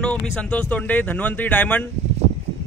मी Santosh तोंडे, Dhanvantari diamond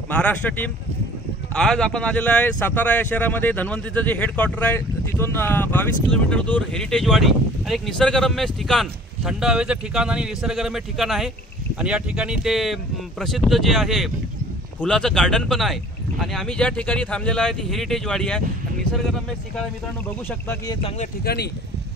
Maharashtra team. आज आपण आलेला आहे सातारा या शहरामध्ये। धन्वंतरीचं जे हेडक्वार्टर आहे तिथून 22 किलोमीटर दूर हेरिटेजवाडी आणि एक निसर्गरम्य ठिकाण, थंड हवेचं ठिकाण आणि निसर्गरम्य ठिकाण आहे। आणि या ठिकाणी ते प्रसिद्ध जे आहे फुलाचं गार्डन पण आहे। आणि आम्ही ज्या ठिकाणी थांबलेला आहे ती हेरिटेजवाडी आहे आणि निसर्गरम्य ठिकाण। मित्रांनो बघू शकता की हे चांगल्या ठिकाणी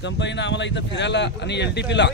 कंपनीनं आम्हाला इथं फिरायला आणि LTPला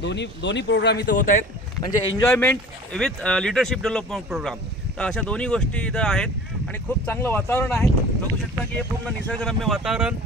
दोन्ही प्रोग्राम इथं होत आहेत, म्हणजे enjoyment with leadership development program. तर अशा दोन्ही गोष्टी इथं आहेत आणि खूप चांगलं वातावरण आहे। बघू शकता की हे पूर्ण निसर्गरम्य वातावरण,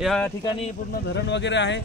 या ठिकाणी पूर्ण धरण वगैरे आहे।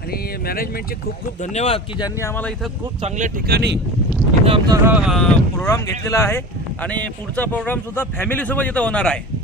आणि मॅनेजमेंटचे खूप खूप धन्यवाद की ज्यांनी आम्हाला इथं खूप चांगल्या ठिकाणी इथं आमचा हा प्रोग्राम घेतलेला आहे। आणि पुढचा प्रोग्रामसुद्धा फॅमिलीसोबत इथं होणार आहे।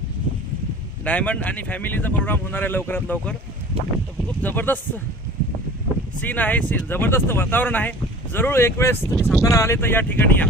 डायमंड आणि फॅमिलीचा प्रोग्राम होणार आहे लवकरात लवकर। खूप जबरदस्त सीन आहे, जबरदस्त वातावरण आहे। जरूर एक वेळेस तुम्ही सातारा आले तर या ठिकाणी या।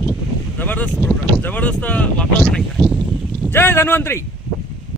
जबरदस्त प्रोग्राम, जबरदस्त वातावरण आहे। जय धन्वंतरी।